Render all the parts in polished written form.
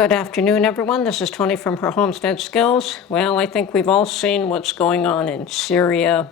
Good afternoon, everyone. This is Tony from her Homestead Skills. Well, I think we've all seen what's going on in Syria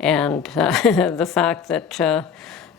and the fact that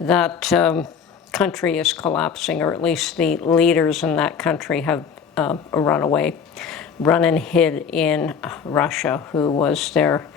that country is collapsing, or at least the leaders in that country have run and hid in Russia, who was their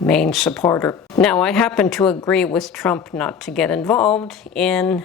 main supporter. Now, I happen to agree with Trump not to get involved in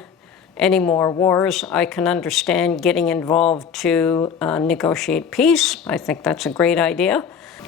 any more wars. I can understand getting involved to negotiate peace. I think that's a great idea.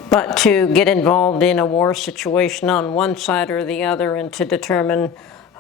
But to get involved in a war situation on one side or the other and to determine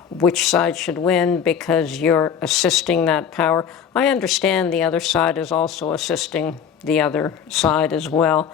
which side should win because you're assisting that power, I understand the other side is also assisting the other side as well.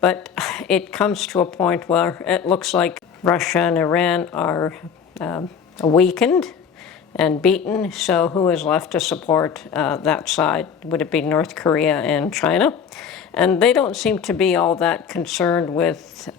But it comes to a point where it looks like Russia and Iran are weakened and beaten, so who is left to support that side? Would it be North Korea and China? And they don't seem to be all that concerned with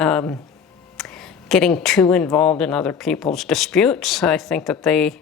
getting too involved in other people's disputes. I think that they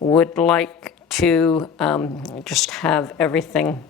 would like to just have everything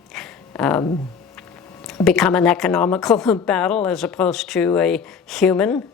become an economical battle as opposed to a human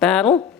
battle.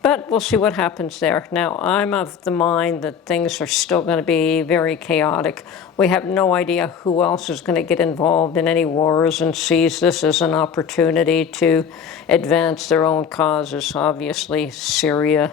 But we'll see what happens there. Now, I'm of the mind that things are still going to be very chaotic. We have no idea who else is going to get involved in any wars and sees this as an opportunity to advance their own causes. Obviously, Syria,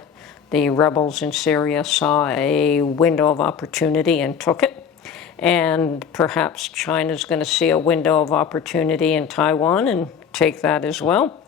the rebels in Syria saw a window of opportunity and took it. And perhaps China's going to see a window of opportunity in Taiwan and take that as well.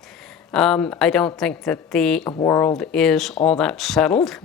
I don't think that the world is all that settled.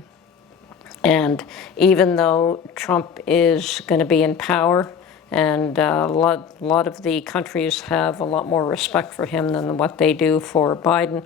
And even though Trump is going to be in power, and a lot of the countries have a lot more respect for him than what they do for Biden,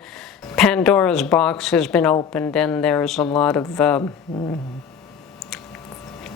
Pandora's box has been opened, and there's a lot of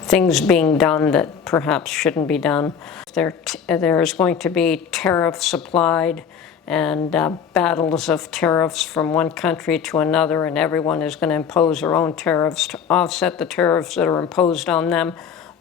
things being done that perhaps shouldn't be done. There is going to be tariffs applied, and battles of tariffs from one country to another, and everyone is going to impose their own tariffs to offset the tariffs that are imposed on them.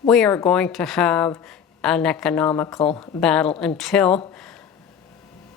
We are going to have an economical battle until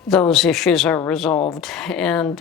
those issues are resolved. And,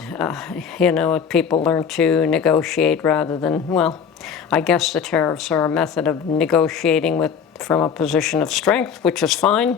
people learn to negotiate rather than, well, I guess the tariffs are a method of negotiating from a position of strength, which is fine.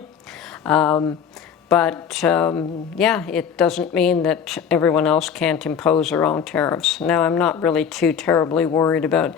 But it doesn't mean that everyone else can't impose their own tariffs. Now, I'm not really too terribly worried about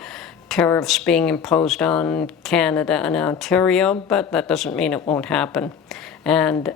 tariffs being imposed on Canada and Ontario, but that doesn't mean it won't happen. And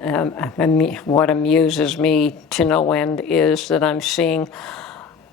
what amuses me to no end is that I'm seeing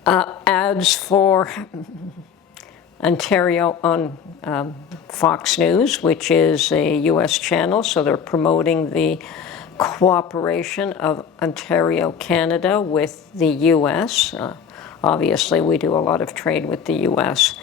ads for Ontario on Fox News, which is a U.S. channel, so they're promoting the cooperation of Ontario, Canada with the U.S. Obviously, we do a lot of trade with the U.S.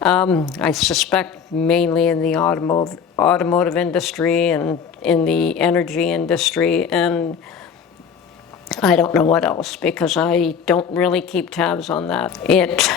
I suspect mainly in the automotive industry and in the energy industry, and I don't know what else, because I don't really keep tabs on that. It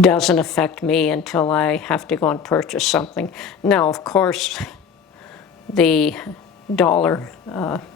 doesn't affect me until I have to go and purchase something. Now, of course, the dollar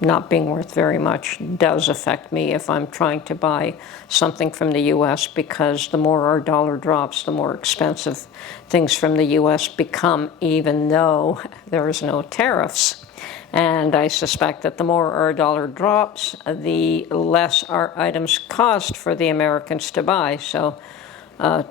not being worth very much does affect me if I'm trying to buy something from the U.S., because the more our dollar drops, the more expensive things from the U.S. become, even though there is no tariffs. And I suspect that the more our dollar drops, the less our items cost for the Americans to buy. So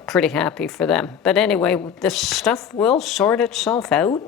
pretty happy for them. But anyway, this stuff will sort itself out.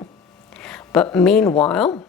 But meanwhile,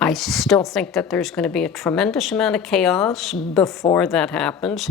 I still think that there's going to be a tremendous amount of chaos before that happens.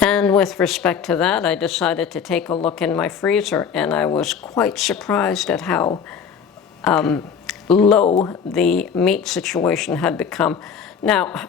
And with respect to that, I decided to take a look in my freezer, and I was quite surprised at how low the meat situation had become. Now,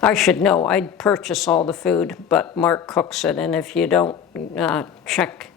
I should know, I'd purchase all the food, but Mark cooks it, and if you don't check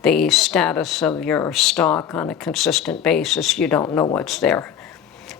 the status of your stock on a consistent basis, you don't know what's there.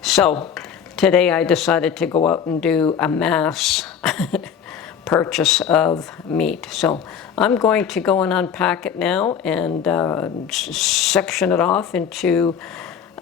So today I decided to go out and do a mass purchase of meat. So I'm going to go and unpack it now and section it off into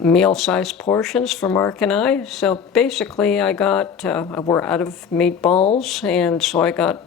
meal-sized portions for Mark and I. So basically I got, we're out of meatballs, and so I got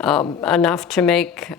enough to make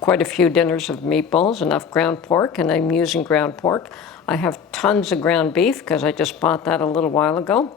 quite a few dinners of meatballs, enough ground pork, and I'm using ground pork. I have tons of ground beef because I just bought that a little while ago.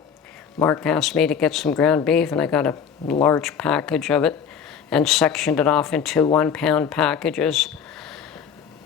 Mark asked me to get some ground beef, and I got a large package of it and sectioned it off into 1 pound packages.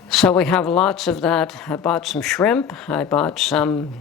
So we have lots of that. I bought some shrimp, I bought some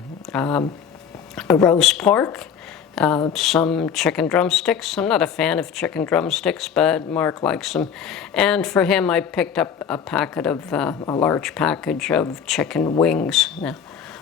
roast pork, some chicken drumsticks. I'm not a fan of chicken drumsticks, but Mark likes them. And for him, I picked up a large package of chicken wings. Now,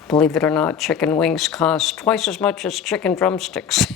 believe it or not, chicken wings cost twice as much as chicken drumsticks.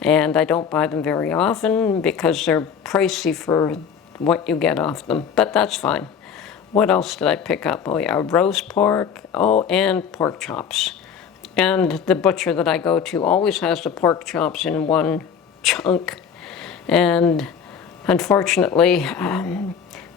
And I don't buy them very often because they're pricey for what you get off them, but that's fine. What else did I pick up? Oh yeah, roast pork, and pork chops. And the butcher that I go to always has the pork chops in one chunk. And unfortunately,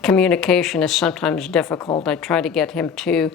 communication is sometimes difficult. I try to get him to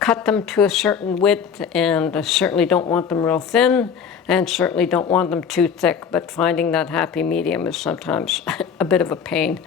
cut them to a certain width, and I certainly don't want them real thin, and certainly don't want them too thick, but finding that happy medium is sometimes a bit of a pain.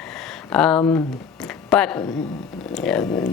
But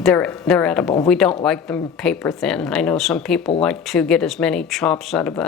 they're edible. We don't like them paper thin. I know some people like to get as many chops out of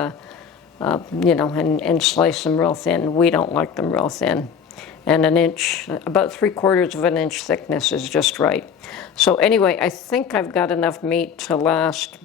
and slice them real thin. We don't like them real thin. And an inch, about 3/4 of an inch thickness is just right. So anyway, I think I've got enough meat to last,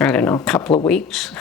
I don't know, a couple of weeks.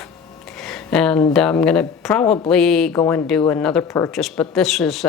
And I'm going to probably go and do another purchase, but this is,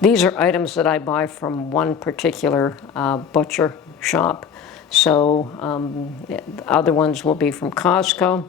these are items that I buy from one particular butcher shop. So other ones will be from Costco.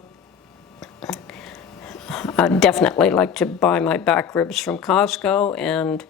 I definitely like to buy my back ribs from Costco, and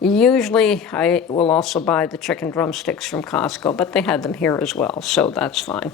usually I will also buy the chicken drumsticks from Costco, but they had them here as well, so that's fine.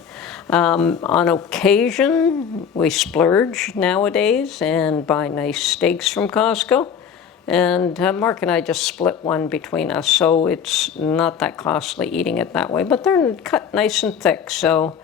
On occasion, we splurge nowadays and buy nice steaks from Costco, and Mark and I just split one between us, so it's not that costly eating it that way, but they're cut nice and thick, so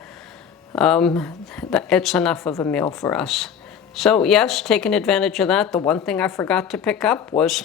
it's enough of a meal for us. So yes, taking advantage of that. The one thing I forgot to pick up was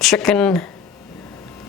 chicken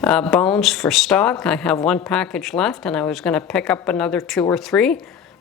bones for stock. I have one package left, and I was going to pick up another 2 or 3.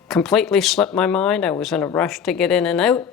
Completely slipped my mind. I was in a rush to get in and out.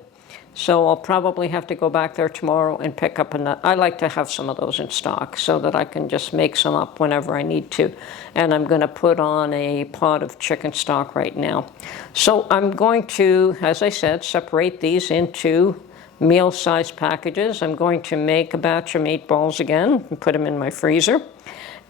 So I'll probably have to go back there tomorrow and pick up another. I like to have some of those in stock so that I can just make some up whenever I need to. And I'm going to put on a pot of chicken stock right now. So I'm going to, as I said, separate these into meal-sized packages. I'm going to make a batch of meatballs again and put them in my freezer.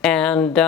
And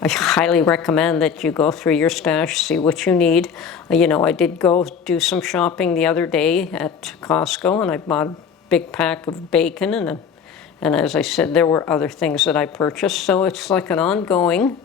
I highly recommend that you go through your stash, see what you need. You know, I did go do some shopping the other day at Costco, and I bought a big pack of bacon, and as I said, there were other things that I purchased. So it's like an ongoing.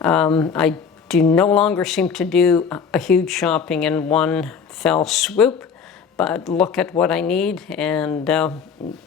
I do no longer seem to do a huge shopping in one fell swoop, but look at what I need and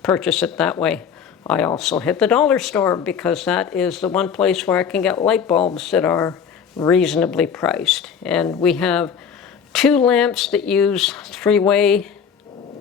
purchase it that way. I also hit the dollar store because that is the one place where I can get light bulbs that are reasonably priced. And we have 2 lamps that use 3-way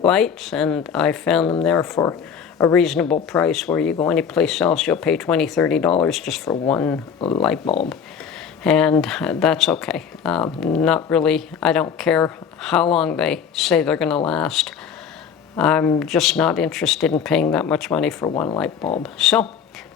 lights, and I found them there for a reasonable price. Where you go any place else, you'll pay $20, $30 just for one light bulb. And that's okay. Not really, I don't care how long they say they're going to last. I'm just not interested in paying that much money for one light bulb. So,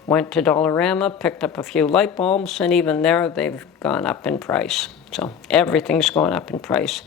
went to Dollarama, picked up a few light bulbs, and even there they've gone up in price. So, everything's going up in price.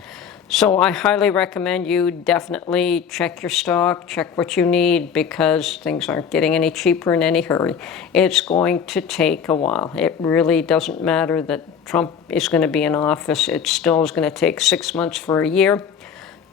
So, I highly recommend you definitely check your stock, check what you need, because things aren't getting any cheaper in any hurry. It's going to take a while. It really doesn't matter that Trump is going to be in office. It still is going to take 6 months for a year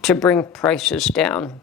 to bring prices down.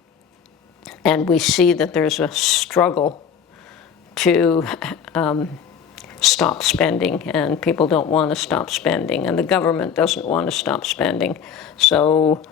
And we see that there's a struggle to stop spending, and people don't want to stop spending, and the government doesn't want to stop spending. So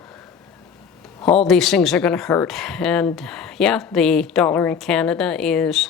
all these things are going to hurt. And yeah, the dollar in Canada is,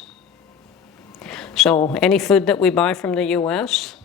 so any food that we buy from the US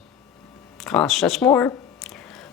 costs us more.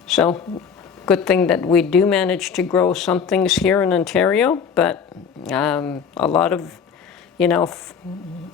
So good thing that we do manage to grow some things here in Ontario, but a lot of, you know,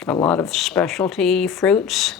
a lot of specialty fruits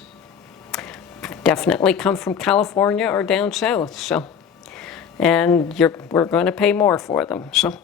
definitely come from California or down south. So, and we're going to pay more for them. So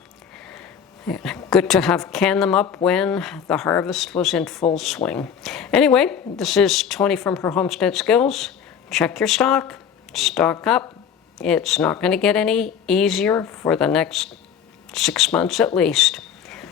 good to have canned them up when the harvest was in full swing. Anyway, this is Tony from Her Homestead Skills. Check your stock, stock up. It's not going to get any easier for the next 6 months at least.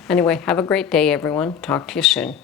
Anyway, have a great day, everyone. Talk to you soon.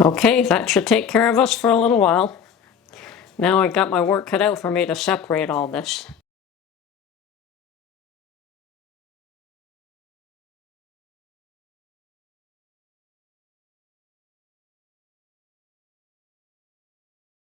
Okay, that should take care of us for a little while. Now I got my work cut out for me to separate all this.